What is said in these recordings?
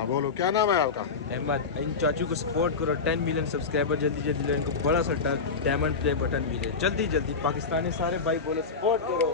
हाँ बोलो, क्या नाम है आपका? अहमद। इन चाचू को सपोर्ट करो, 10 मिलियन सब्सक्राइबर जल्दी जल्दी लो, इनको बड़ा सा डायमंड प्ले बटन मिले जल्दी जल्दी। पाकिस्तानी सारे भाई बोलो सपोर्ट करो,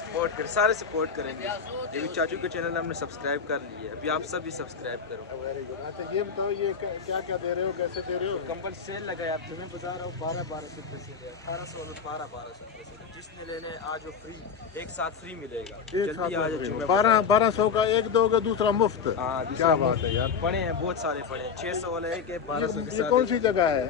सपोर्ट कर, सारे सपोर्ट करेंगे। ये भी चाचू के चैनल हमने सब्सक्राइब कर लिए, अभी आप सब भी सब्सक्राइब करो। Very good. अच्छा ये बताओ, ये क्या क्या दे रहे हो, कैसे दे रहे हो? कंबल सेल लगाया, आप तुम्हें बता रहा हूँ 1200 रुपये से 1800 और 1200 रुपये से। जिसने लेने आज वो फ्री, एक साथ फ्री मिलेगा। जल्दी आ जाओ। 1200 का एक दोगे, दूसरा मुफ्त। हाँ क्या बात है यार। पड़े हैं बहुत सारे पड़े हैं, 600 वाला एक है, 1200 के ये साथ। कौन सी जगह है,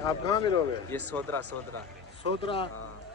आप कहाँ मिलोगे? ये सोदरा सोदरा सोदरा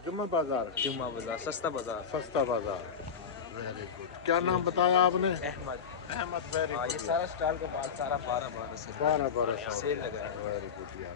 जुम्मा बाजार, जुम्मा बाजार, सस्ता बाजार, सस्ता बाजार। Very good. क्या नाम बताया आपने? अहमद। अहमद। वेरी हाँ, ये गुड। सारा स्टॉल का माल सारा 1200 से 1200 सेल लगा है। वेरी गुड यार।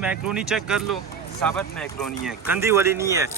मैक्रोनी चेक कर लो, साबत मैक्रोनी है, गंदी वाली नहीं है,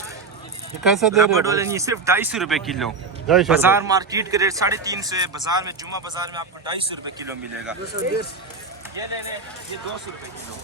ये कैसे दे रहे रबड़ हो? वाली नहीं है, सिर्फ 250 रुपए किलो। 250 बाजार मार्केट के रेट 350 है, बाजार में जुम्मा बाजार में आपको 250 रुपए किलो मिलेगा। ये ले लें, ये 200 रुपए किलो,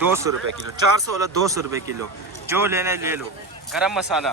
200 रुपए किलो, 400 वाला 200 रुपए किलो, जो लेना ले लो। गरम मसाला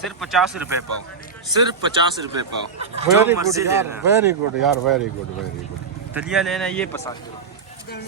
सिर्फ 50 रुपए पाव, सिर्फ 50 रुपए पाव, जो वेरी गुड मर्जी यार, लेना। वेरी गुड यार, वेरी गुड, वेरी गुड। दलिया लेना ये पसंद करो,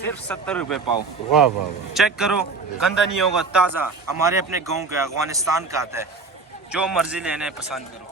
सिर्फ 70 रुपए पाव। वाह वाह वाह। चेक करो, गंदा नहीं होगा, ताज़ा, हमारे अपने गांव का, अफगानिस्तान का आता है। जो मर्जी लेना है पसंद करो।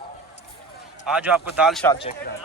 आज आपको दाल शाल चेक करो,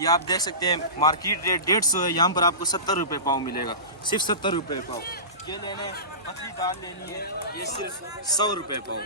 ये आप देख सकते हैं मार्केट रेट 150 है, यहाँ पर आपको 70 रुपए पाव मिलेगा, सिर्फ 70 रुपए पाव। ये लेना है, पतली दाल लेनी है, ये सिर्फ 100 रुपए पाव,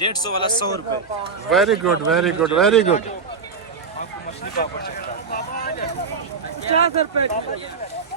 150 वाला 100 रुपए। Very good, very good, very good. आपको मछली पापड़ चेक करो, 50 रुपए,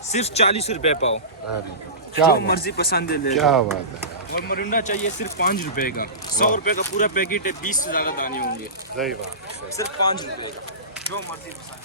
सिर्फ 40 रुपए पाव। Very good. क्या जो बात, मर्जी पसंद है ले। क्या बात है। और मरुंडा चाहिए सिर्फ 5 रुपए का, 100 रुपए का पूरा पैकेट है, 20 से ज़्यादा दाने होंगे, सही बात है। सिर्फ 5 रुपए का, जो मर्जी पसंद।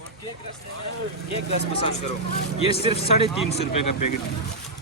और केक रस पसंद करो, ये सिर्फ 350 रुपए का पैकेट है।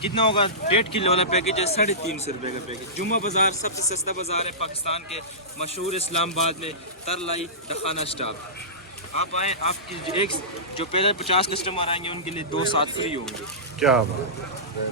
कितना होगा? 1.5 किलो वाला पैकेज है, 350 रुपए का पैकेज। जुम्मा बाजार सबसे सस्ता बाजार है पाकिस्तान के मशहूर इस्लामाबाद में, तरलाई दखाना स्टॉप। आप आए, आपकी एक जो पहले 50 कस्टमर आएंगे उनके लिए 2 साथ फ्री होंगे। क्या बात है।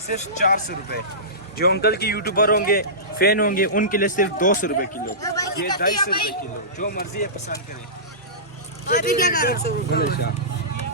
सिर्फ 400 रुपए। जो अंकल के यूट्यूबर होंगे, फैन होंगे, उनके लिए सिर्फ 200 रुपए किलो, ये 250 रुपए किलो, जो मर्जी है पसंद करें।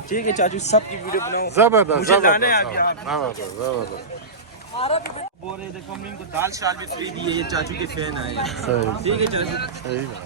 ठीक है चाचू, सबकी वीडियो बनाओ, जबरदस्त, मुझे लाना है आप यहाँ। जबरदस्त, जबरदस्त। बोल रहे देखो, हमने इनको दाल शाल भी फ्री दी है, ये चाचू के फैन आए हैं। सही, ठीक है चाचू, सही बात।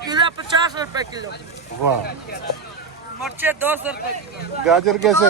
खीरा 50 रुपए किलो, वाह। मिर्चे 200 रुपए किलो। गाजर कैसे?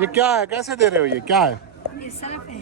ये क्या है, कैसे दे रहे हो? ये क्या है? ये सरफ है,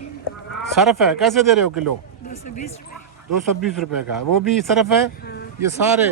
सरफ है, कैसे दे रहे हो किलो? 220 रुपए। 220 रुपए का, वो भी सरफ है। ये सारे,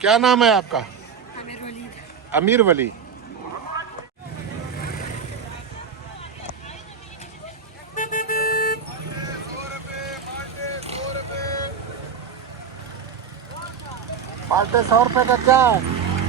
क्या नाम है आपका? आमिर वलीद। अमीर वली। माल्टे 100 रुपए का क्या है?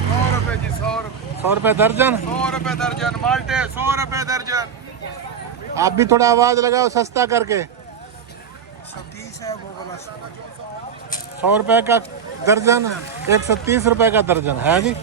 100 रुपए जी, 100 रुपए, 100 रुपए दर्जन। 100 रुपए दर्जन माल्टे, 100 रुपए दर्जन। आप भी थोड़ा आवाज लगाओ सस्ता करके। 130 है वो वाला। 100 रुपए का दर्जन, 130 रुपए का दर्जन है जी।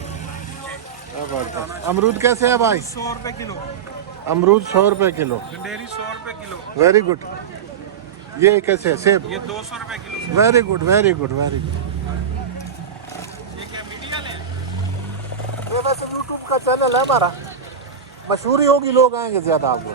अमरूद कैसे है भाई? 100 रुपए किलो। अमरूद 100 रुपए किलो। गंडेरी 100 रुपए किलो। Very good. ये कैसे है? सेब? ये 200 रुपए kilo. Very good, very good, very good. ये क्या मीडियम है? ये वैसे यूट्यूब का चैनल है हमारा, मशहूरी होगी, लोग आएंगे ज्यादा आपको।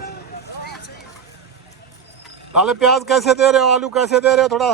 आलू प्याज कैसे दे रहे हो? आलू कैसे दे रहे हो? थोड़ा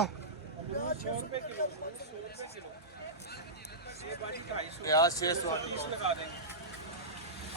प्याज 630 लगा देंगे,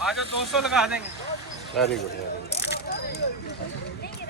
आज 200 लगा देंगे। Very good, very good.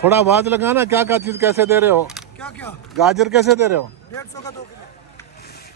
थोड़ा आवाज लगाना, क्या क्या चीज कैसे दे रहे हो? क्या क्या? गाजर कैसे दे रहे हो? 150 का 2 किलो।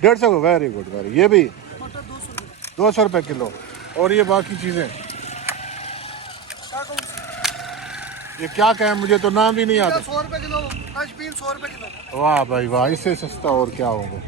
150 को। Very good, very. ये भी टमाटर 200 रुपए। 200 रुपए किलो। और ये बाकी चीजें क्या कौन सी? ये क्या कहें, मुझे तो नाम भी नहीं आता। 100 रुपए किलो, फ्रेश बीन 100 रुपए किलो। वाह भाई वाह, इससे सस्ता और क्या होगा।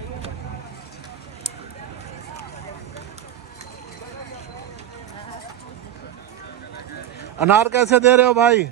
अनार कैसे दे रहे हो भाई?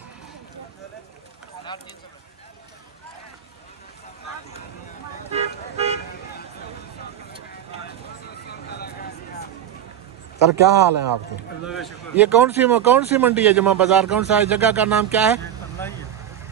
सर क्या हाल है आपके? ये कौन सी मंडी है? जुमा बाजार कौन सा है? जगह का नाम क्या है?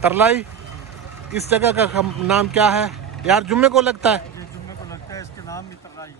तरलाई। इस जगह का नाम क्या है यार? जुम्मे को लगता है। जुम्मे को लगता है, इसके नाम भी तरलाई।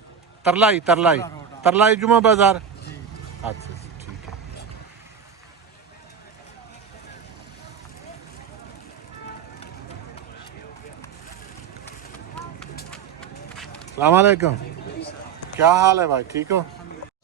तरलाई तरलाई तरलाई जुमा बाजार। अच्छा ठीक है। अस्सलाम वालेकुम। क्या हाल है भाई? ठीक हो?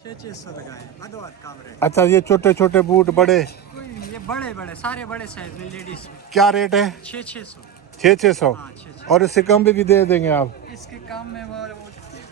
600 लगाए, अदवाद काम रहे। अच्छा, ये छोटे छोटे बूट बड़े? ये बड़े बड़े सारे बड़े साइज में लेडीज में। क्या रेट है? 600। 600। हाँ 600। और इससे कम भी दे देंगे आप? इसके काम में वो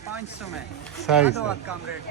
500 में सही अदवाद काम रेट।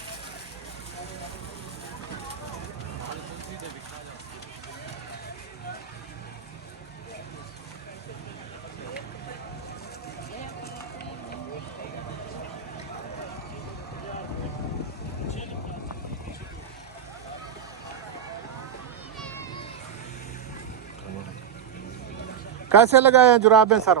कैसे लगाए हैं जुराबें सर?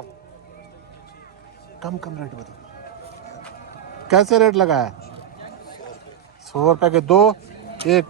कम रेट बताओ। कैसे रेट लगाया? 100 रुपए के 2 एक।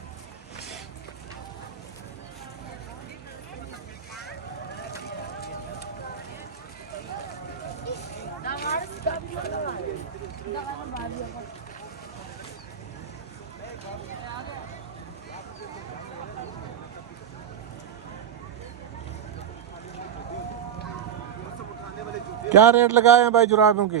क्या रेट लगाए हैं भाई जुराबों के?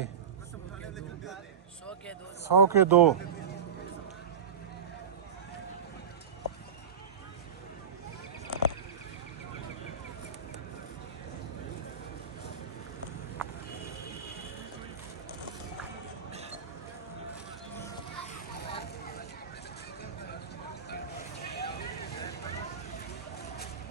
100 के 2।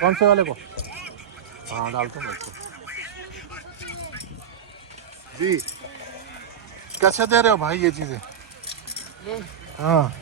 कौन से वाले को? हाँ डालता हूँ इसको। जी कैसे दे रहे हो भाई ये चीजें? हाँ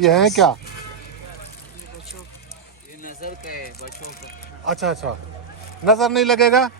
ये है क्या? ये नजर का है बच्चों का। अच्छा नजर नहीं लगेगा?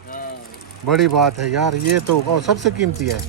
बड़ी बात है यार, ये तो सबसे कीमती है।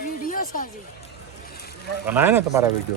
वीडियो साजी बनाए ना तुम्हारा वीडियो।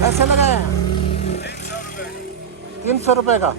कैसे लगाए हैं? 300 रुपए का।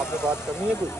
आपने बात करनी है कुछ?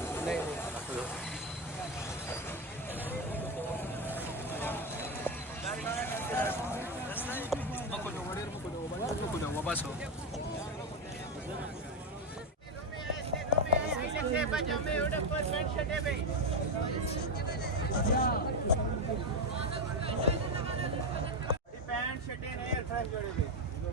Mako da warir muku da wabaso.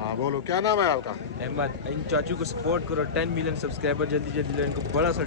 हाँ बोलो, क्या नाम है आपका? अहमद, इन चाचू को सपोर्ट करो, 10 मिलियन सब्सक्राइबर जल्दी जल्दी लो, इनको बड़ा सा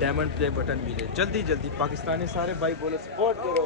डायमंड प्ले बटन मिले जल्दी जल्दी। पाकिस्तानी सारे भाई बोलो सपोर्ट करो,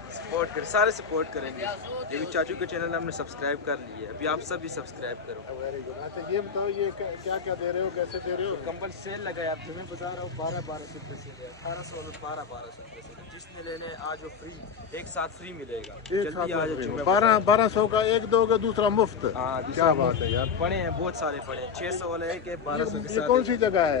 सपोर्ट कर, सारे सपोर्ट करेंगे। ये भी चाचू के चैनल हमने सब्सक्राइब कर लिए, अभी आप सब भी सब्सक्राइब करो। Very good. अच्छा ये बताओ, ये क्या क्या दे रहे हो, कैसे दे रहे हो? कंबल सेल लगाया, आप तुम्हें बता रहा हूँ 1200 रुपये से 1800 और 1200 रुपये से, जिसने लेने आज वो फ्री, एक साथ फ्री मिलेगा। एक साथ जल्दी आ जाओ। 1200 का एक दोगे, दूसरा मुफ्त। हाँ, क्या बात है यार। पड़े हैं बहुत सारे पड़े हैं, 600 वाला एक है, 1200 के ये साथ कौन सी जगह है,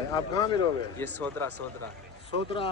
आप कहाँ मिलोगे? ये सोदरा सोदरा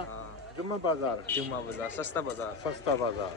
जुम्मा बाजार, जुम्मा बाजार, सस्ता बाजार। सस्ता बाजार।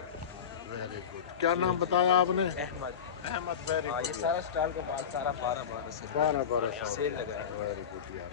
Very good. क्या नाम बताया आपने? अहमद। अहमद, वेरी हाँ, ये गुड। सारा स्टॉल का माल सारा 1200 से 1200 सेल लगा है। वेरी गुड यार।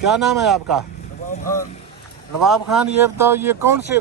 क्या नाम है आपका? नवाब खान। ये बताओ, ये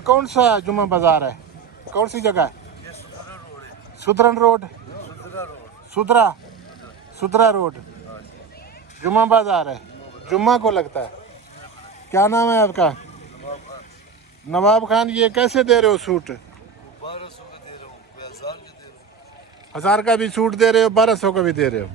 कौन सा जुम्मा बाजार है, कौन सी जगह है? सुदरन रोड। सुदरा रोड जुम्मा बाजार है, जुम्मा को लगता है। क्या नाम है आपका? नवाब खान। ये कैसे दे रहे हो सूट? 1200 का दे रहा हूँ, 1000 का दे रहा हूँ। 1000 का भी सूट दे रहे हो, 1200 का भी दे रहे हो।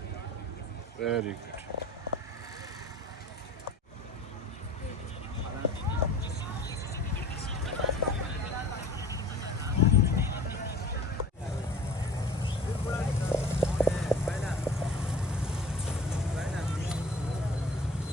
Very good.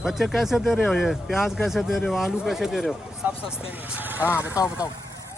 बच्चे कैसे दे रहे हो? ये प्याज कैसे दे रहे हो, आलू कैसे दे रहे हो? सब सस्ते में, हाँ बताओ बताओ।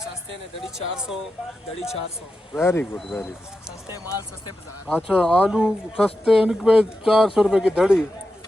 सस्ते ने दड़ी 400, दड़ी 400। Very good, very good. सस्ते माल सस्ते बाजार। अच्छा, आलू सस्ते इनके 400 रुपए की धड़ी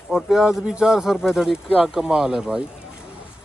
और प्याज भी 400 रुपए धड़ी। क्या कमाल है भाई,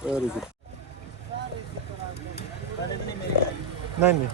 वेरी गुड। नहीं नहीं,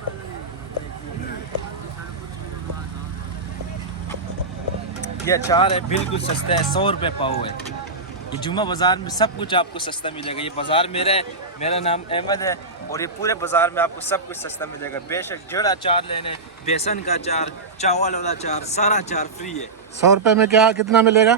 ये अचार है, बिल्कुल सस्ता है, 100 रुपये पाव है। ये जुम्मा बाज़ार में सब कुछ आपको सस्ता मिलेगा। ये बाज़ार मेरा है, मेरा नाम अहमद है, और ये पूरे बाज़ार में आपको सब कुछ सस्ता मिलेगा। बेशक जड़ अचार लेने, बेसन का अचार, चावल वाला अचार, सारा अचार फ्री है। 100 रुपए में क्या कितना मिलेगा?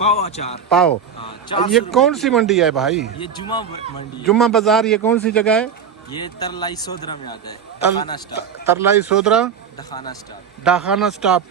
पाव अचार। पाव। हाँ, 400 ये रुपये कौन सी मंडी है भाई? ये जुम्मा मंडी है। जुम्मा बाजार, ये कौन सी जगह है? ये तरलाई सोदरा में आता है, तर- दखाना स्टॉप। तरलाई सोदरा दखाना स्टॉप। डाखाना स्टॉप।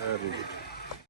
Very good.